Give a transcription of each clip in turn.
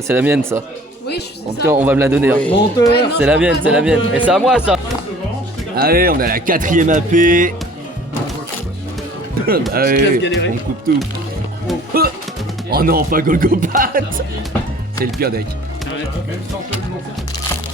C'est la mienne ça. Oui, je sais En tout ça. cas, on va me la donner. Hein. Menteur. C'est la mienne, c'est la mienne. Et c'est à moi ça. Allez, on a la 4ème AP. Allez, on coupe tout. Oh non, pas Golgopat. C'est le pire deck.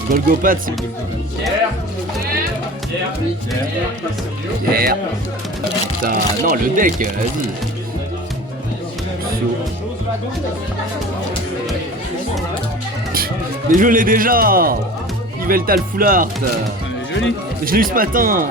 Golgopat, c'est le Pierre. Putain, non, le deck, vas-y. Mais je l'ai déjà. Yveltal Foulard. Je l'ai eu ce matin.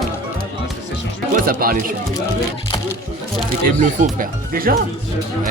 Pourquoi ça parle les chiens? Et me le faut, frère. Déjà?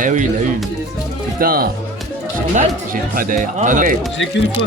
Eh oui, il l'a eu. Putain. J'ai pas d'air. Ah, non, ouais. Je l'ai qu'une fois.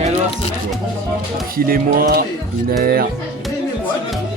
Et alors? Filez-moi une air.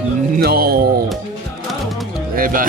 Non. Eh ben.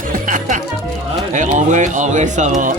En vrai, ça va.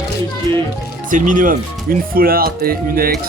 C'est le minimum. Une Foulard et une ex.